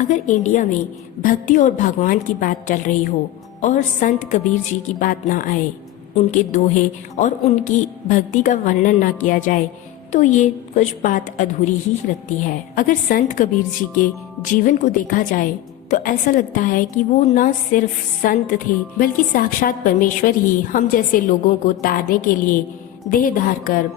अगर इंडिया में भक्ति और भगवान की बात चल रही हो और संत कबीर जी की बात ना आए, उनके दोहे और उनकी भक्ति का वर्णन ना किया जाए, तो ये कुछ बात अधूरी ही लगती है। अगर संत कबीर जी के जीवन को देखा जाए तो ऐसा लगता है कि वो न सिर्फ संत थे बल्कि साक्षात परमेश्वर ही हम जैसे लोगों को तारने के लिए देह धार कर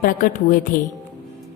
प्रकट हुए थे,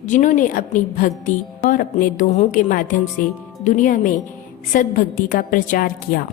जिन्होंने अपनी भक्ति और अपने दोहों के माध्यम से दुनिया में सद्भक्ति का प्रचार किया,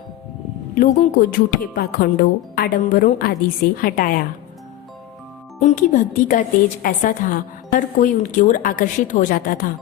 लोगों को झूठे पाखंडों, आडंबरों आदि से हटाया। उनकी भक्ति का तेज ऐसा था, हर कोई उनकी ओर आकर्षित हो जाता था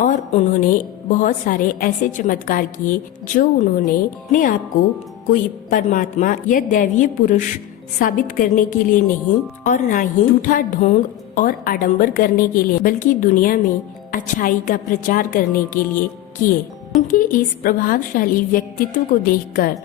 और उन्होंने बहुत सारे ऐसे चमत्कार किए जो उन्होंने अपने आप को कोई परमात्मा या दैवीय पुरुष साबित करने के लिए नहीं और ना ही झूठा ढोंग और आडंबर करने के लिए, बल्कि दुनिया में अच्छाई का प्रचार करने के लिए किए। उनके इस प्रभावशाली व्यक्तित्व को देखकर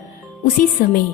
उसी समय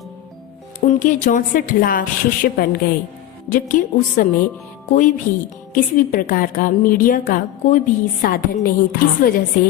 उनके 64 लाख शिष्य बन गए, जबकि उस समय कोई भी किसी भी प्रकार का मीडिया का कोई भी साधन नहीं था। इस वजह से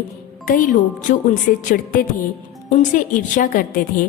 कई लोग जो उनसे चिढ़ते थे, उनसे ईर्ष्या करते थे,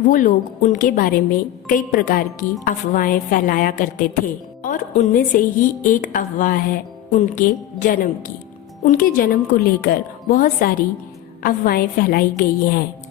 वो लोग उनके बारे में कई प्रकार की अफवाहें फैलाया करते थे और उनमें से ही एक अफवाह है उनके जन्म की। उनके जन्म को लेकर बहुत सारी अफवाहें फैलाई गई हैं।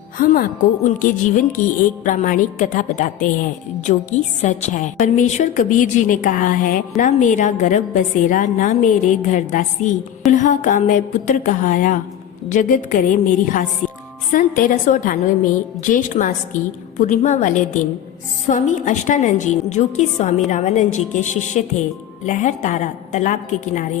हम आपको उनके जीवन की एक प्रामाणिक कथा बताते हैं जो कि सच है। परमेश्वर कबीर जी ने कहा है, ना मेरा गर्भ बसेरा ना मेरे घर दासी, दुल्हा का मैं पुत्र कहाया, जगत करे मेरी हासी। सन 1398 में ज्येष्ठ मास की पूर्णिमा वाले दिन स्वामी अष्टानंद जी, जो कि स्वामी रामानंद जी के शिष्य थे, लहर तारा तालाब के किनारे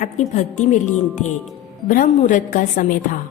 अपनी भक्ति में लीन थे। ब्रह्म मुहूर्त का समय था।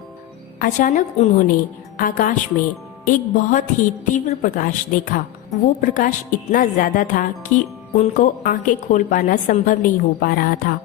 अचानक उन्होंने आकाश में एक बहुत ही तीव्र प्रकाश देखा। वो प्रकाश इतना ज्यादा था कि उनको आंखें खोल पाना संभव नहीं हो पा रहा था।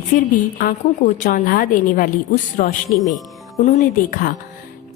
फिर भी आंखों को चौंधा देने वाली उस रोशनी में उन्होंने देखा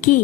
कि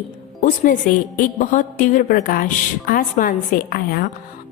उसमें से एक बहुत तीव्र प्रकाश आसमान से आया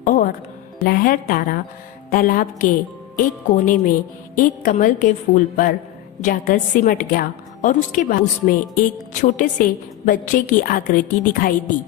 और लहर तारा तालाब के एक कोने में एक कमल के फूल पर जाकर सिमट गया और उसके बाद उसमें एक छोटे से बच्चे की आकृति दिखाई दी।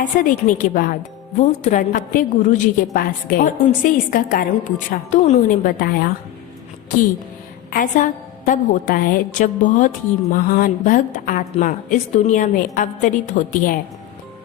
ऐसा देखने के बाद वो तुरंत अपने गुरुजी के पास गए और उनसे इसका कारण पूछा, तो उन्होंने बताया कि ऐसा तब होता है जब बहुत ही महान भक्त आत्मा इस दुनिया में अवतरित होती है।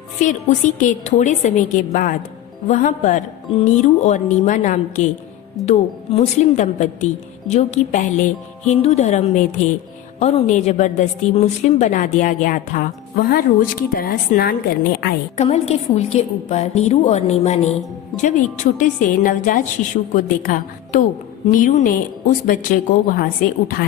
फिर उसी के थोड़े समय के बाद वहाँ पर नीरू और नीमा नाम के 2 मुस्लिम दंपति, जो कि पहले हिंदू धर्म में थे और उन्हें जबरदस्ती मुस्लिम बना दिया गया था, वहाँ रोज की तरह स्नान करने आए। कमल के फूल के ऊपर नीरू और नीमा ने जब एक छोटे से नवजात शिशु को देखा तो नीरू ने उस बच्चे को वहाँ से उठा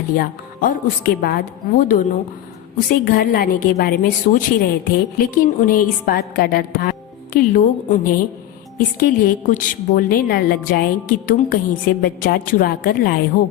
लिया और उसके बाद वो दोनों उसे घर लाने के बारे में सोच ही रहे थे, लेकिन उन्हें इस बात का डर था कि लोग उन्हें इसके लिए कुछ बोलने न लग जाएं कि तुम कहीं से बच्चा चुरा कर लाए हो।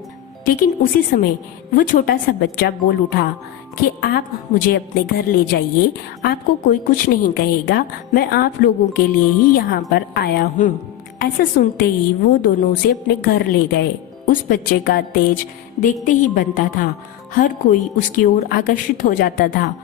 लेकिन उसी समय वो छोटा सा बच्चा बोल उठा कि आप मुझे अपने घर ले जाइए, आपको कोई कुछ नहीं कहेगा, मैं आप लोगों के लिए ही यहाँ पर आया हूँ। ऐसा सुनते ही वो दोनों उसे अपने घर ले गए। उस बच्चे का तेज देखते ही बनता था, हर कोई उसकी ओर आकर्षित हो जाता था।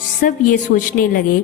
सब ये सोचने लगे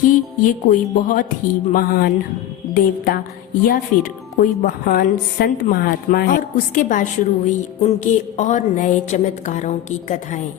कि ये कोई बहुत ही महान देवता या फिर कोई महान संत महात्मा है। और उसके बाद शुरू हुई उनके और नए चमत्कारों की कथाएं।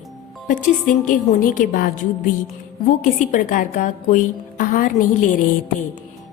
25 दिन के होने के बावजूद भी वो किसी प्रकार का कोई आहार नहीं ले रहे थे,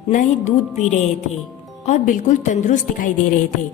न ही दूध पी रहे थे और बिल्कुल तंदुरुस्त दिखाई दे रहे थे।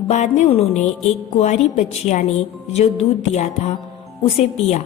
बाद में उन्होंने एक कुंवारी बच्चिया ने जो दूध दिया था उसे पिया।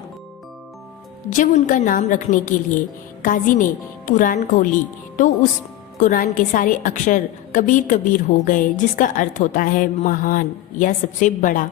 जब उनका नाम रखने के लिए काजी ने कुरान खोली तो उस कुरान के सारे अक्षर कबीर कबीर हो गए, जिसका अर्थ होता है महान या सबसे बड़ा।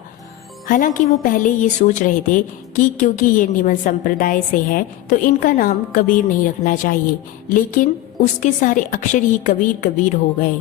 हालांकि वो पहले ये सोच रहे थे कि क्योंकि ये निमन संप्रदाय से है तो इनका नाम कबीर नहीं रखना चाहिए, लेकिन उसके सारे अक्षर ही कबीर कबीर हो गए,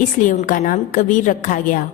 इसलिए उनका नाम कबीर रखा गया।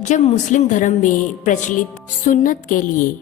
जब मुस्लिम धर्म में प्रचलित सुन्नत के लिए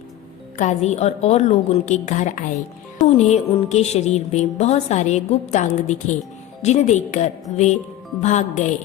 काजी और लोग उनके घर आए तो उन्हें उनके शरीर में बहुत सारे गुप्त अंग दिखे, जिन्हें देखकर वे भाग गए।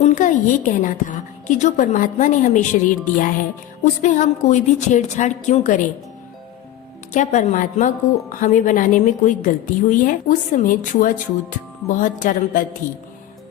उनका ये कहना था कि जो परमात्मा ने हमें शरीर दिया है उसमें हम कोई भी छेड़छाड़ क्यों करें? क्या परमात्मा को हमें बनाने में कोई गलती हुई है? उस समय छुआछूत बहुत चरम पर थी।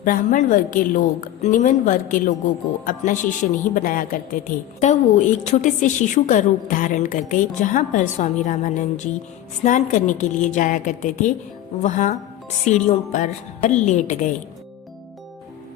ब्राह्मण वर्ग के लोग निम्न वर्ग के लोगों को अपना शिष्य नहीं बनाया करते थे। तब वो एक छोटे से शिशु का रूप धारण करके जहाँ पर स्वामी रामानंद जी स्नान करने के लिए जाया करते थे वहाँ सीढ़ियों पर लेट गए।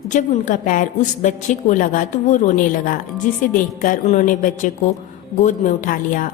जब उनका पैर उस बच्चे को लगा तो वो रोने लगा, जिसे देखकर उन्होंने बच्चे को गोद में उठा लिया।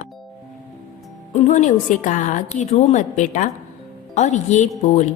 उन्होंने उसे कहा कि रो मत बेटा और ये बोल।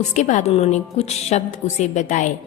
उसके बाद उन्होंने कुछ शब्द उसे बताए।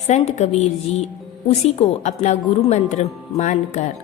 संत कबीर जी उसी को अपना गुरु मंत्र मानकर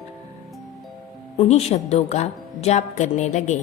उन्हीं शब्दों का जाप करने लगे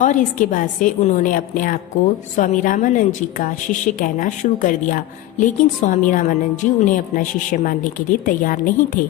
और इसके बाद से उन्होंने अपने आप को स्वामी रामानंद जी का शिष्य कहना शुरू कर दिया। लेकिन स्वामी रामानंद जी उन्हें अपना शिष्य मानने के लिए तैयार नहीं थे।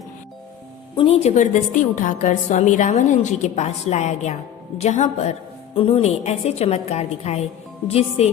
उन्हें जबरदस्ती उठाकर स्वामी रामानंद जी के पास लाया गया, जहां पर उन्होंने ऐसे चमत्कार दिखाए जिससे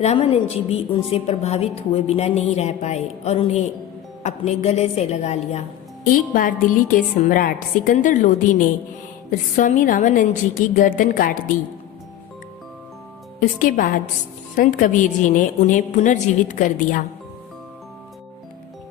रामानंद जी भी उनसे प्रभावित हुए बिना नहीं रह पाए और उन्हें अपने गले से लगा लिया। एक बार दिल्ली के सम्राट सिकंदर लोदी ने स्वामी रामानंद जी की गर्दन काट दी। उसके बाद संत कबीर जी ने उन्हें पुनर्जीवित कर दिया।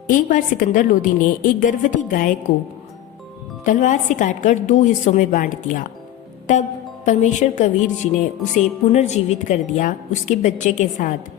एक बार सिकंदर लोदी ने एक गर्भवती गाय को तलवार से काटकर 2 हिस्सों में बांट दिया। तब परमेश्वर कबीर जी ने उसे पुनर्जीवित कर दिया उसके बच्चे के साथ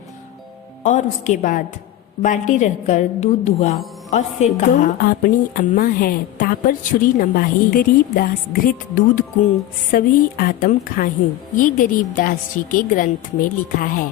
और उसके बाद बाल्टी रखकर दूध दुहा और फिर कहा, अपनी अम्मा है तापर छुरी नंबाही, गरीब दास घृत दूध कू सभी आत्म खाही। ये गरीब दास जी के ग्रंथ में लिखा है।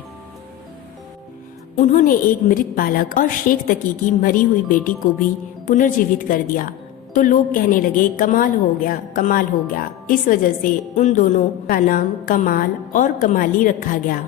उन्होंने एक मृत बालक और शेख तकी की मरी हुई बेटी को भी पुनर्जीवित कर दिया तो लोग कहने लगे कमाल हो गया, कमाल हो गया। इस वजह से उन दोनों का नाम कमाल और कमाली रखा गया।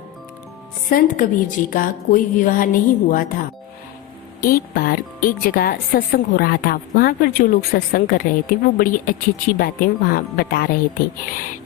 संत कबीर जी का कोई विवाह नहीं हुआ था। एक बार एक जगह सत्संग हो रहा था। वहाँ पर जो लोग सत्संग कर रहे थे वो बड़ी अच्छी अच्छी बातें वहाँ बता रहे थे,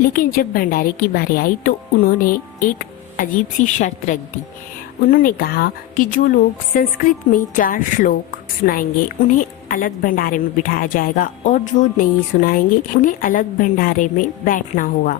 लेकिन जब भंडारे की बारी आई तो उन्होंने एक अजीब सी शर्त रख दी। उन्होंने कहा कि जो लोग संस्कृत में 4 श्लोक सुनाएंगे उन्हें अलग भंडारे में बिठाया जाएगा और जो नहीं सुनाएंगे उन्हें अलग भंडारे में बैठना होगा।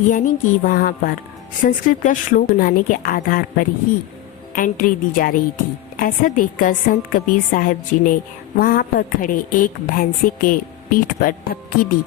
यानी कि वहाँ पर संस्कृत का श्लोक सुनाने के आधार पर ही एंट्री दी जा रही थी। ऐसा देखकर संत कबीर साहब जी ने वहाँ पर खड़े एक भैंसे के पीठ पर थपकी दी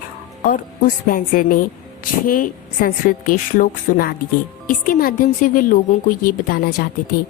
और उस भैंसे ने 6 संस्कृत के श्लोक सुना दिए। इसके माध्यम से वे लोगों को ये बताना चाहते थे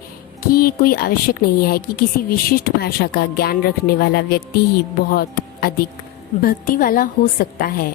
कि ये कोई आवश्यक नहीं है कि किसी विशिष्ट भाषा का ज्ञान रखने वाला व्यक्ति ही बहुत अधिक भक्ति वाला हो सकता है।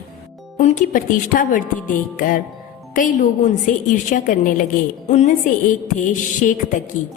उनकी प्रतिष्ठा बढ़ती देखकर कई लोग उनसे ईर्ष्या करने लगे। उनमें से एक थे शेख तकी।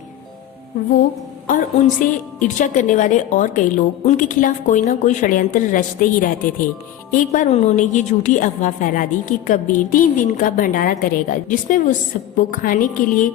वो और उनसे ईर्ष्या करने वाले और कई लोग उनके खिलाफ कोई ना कोई षड्यंत्र रचते ही रहते थे। एक बार उन्होंने ये झूठी अफवाह फैला दी कि कबीर 3 दिन का भंडारा करेगा, जिसमें वो सबको खाने के लिए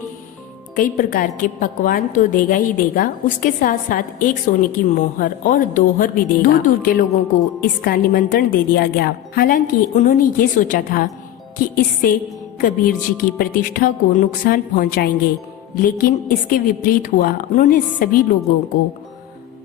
कई प्रकार के पकवान तो देगा ही देगा, उसके साथ साथ एक सोने की मोहर और दोहर भी देगा। दूर दूर के लोगों को इसका निमंत्रण दे दिया गया। हालांकि उन्होंने ये सोचा था कि इससे कबीर जी की प्रतिष्ठा को नुकसान पहुंचाएंगे, लेकिन इसके विपरीत हुआ। उन्होंने सभी लोगों को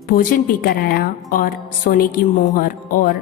भोजन भी कराया और सोने की मोहर और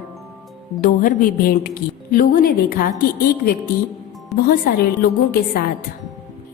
दोहर भी भेंट की। लोगों ने देखा कि एक व्यक्ति बहुत सारे लोगों के साथ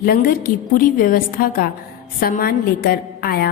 लंगर की पूरी व्यवस्था का सामान लेकर आया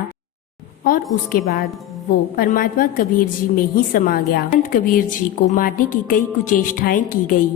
और उसके बाद वो परमात्मा कबीर जी में ही समा गया। संत कबीर जी को मारने की कई कुचेष्टाएं की गई।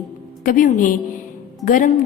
कभी उन्हें गरम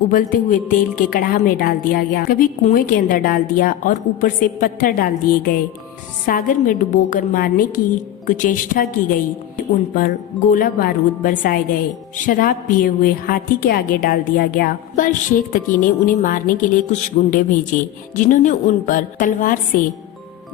उबलते हुए तेल के कड़ाह में डाल दिया गया, कभी कुएं के अंदर डाल दिया और ऊपर से पत्थर डाल दिए गए। सागर में डुबोकर मारने की कुचेष्टा की गई। उन पर गोला बारूद बरसाए गए। शराब पिए हुए हाथी के आगे डाल दिया गया। पर शेख तकी ने उन्हें मारने के लिए कुछ गुंडे भेजे, जिन्होंने उन पर तलवार से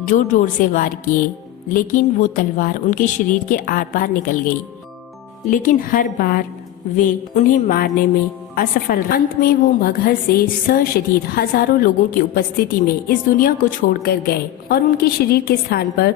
जोर जोर से वार किए, लेकिन वो तलवार उनके शरीर के आर पार निकल गई। लेकिन हर बार वे उन्हें मारने में असफल रहे। अंत में वो मगहर से सशरीर हजारों लोगों की उपस्थिति में इस दुनिया को छोड़कर गए और उनके शरीर के स्थान पर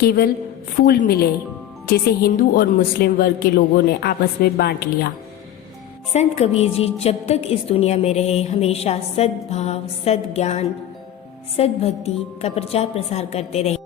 केवल फूल मिले, जिसे हिंदू और मुस्लिम वर्ग के लोगों ने आपस में बांट लिया। संत कबीर जी जब तक इस दुनिया में रहे हमेशा सद्भाव, सद्ज्ञान सद्भक्ति का प्रचार प्रसार करते रहे।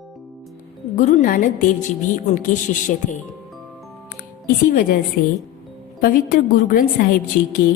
गुरु नानक देव जी भी उनके शिष्य थे। इसी वजह से पवित्र गुरु ग्रंथ साहिब जी के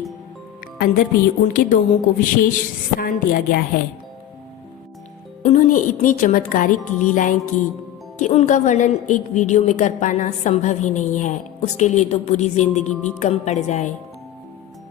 अंदर भी उनके दोहों को विशेष स्थान दिया गया है। उन्होंने इतनी चमत्कारिक लीलाएं की कि उनका वर्णन एक वीडियो में कर पाना संभव ही नहीं है। उसके लिए तो पूरी जिंदगी भी कम पड़ जाए।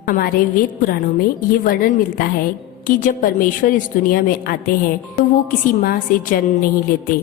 हमारे वेद पुराणों में ये वर्णन मिलता है कि जब परमेश्वर इस दुनिया में आते हैं तो वो किसी माँ से जन्म नहीं लेते,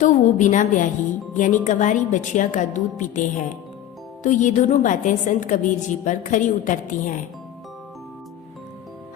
तो वो बिना ब्याही यानी गवारी बछिया का दूध पीते हैं। तो ये दोनों बातें संत कबीर जी पर खरी उतरती हैं।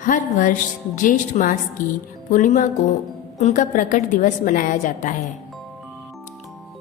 हर वर्ष ज्येष्ठ मास की पूर्णिमा को उनका प्रकट दिवस मनाया जाता है।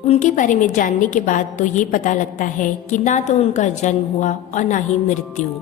उनके बारे में जानने के बाद तो ये पता लगता है कि ना तो उनका जन्म हुआ और ना ही मृत्यु।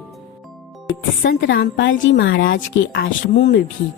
संत रामपाल जी महाराज के आश्रमों में भी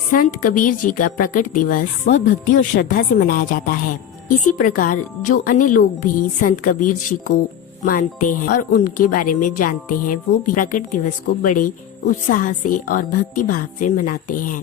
संत कबीर जी का प्रकट दिवस बहुत भक्ति और श्रद्धा से मनाया जाता है। इसी प्रकार जो अन्य लोग भी संत कबीर जी को मानते हैं और उनके बारे में जानते हैं, वो भी प्रकट दिवस को बड़े उत्साह से और भक्ति भाव से मनाते हैं।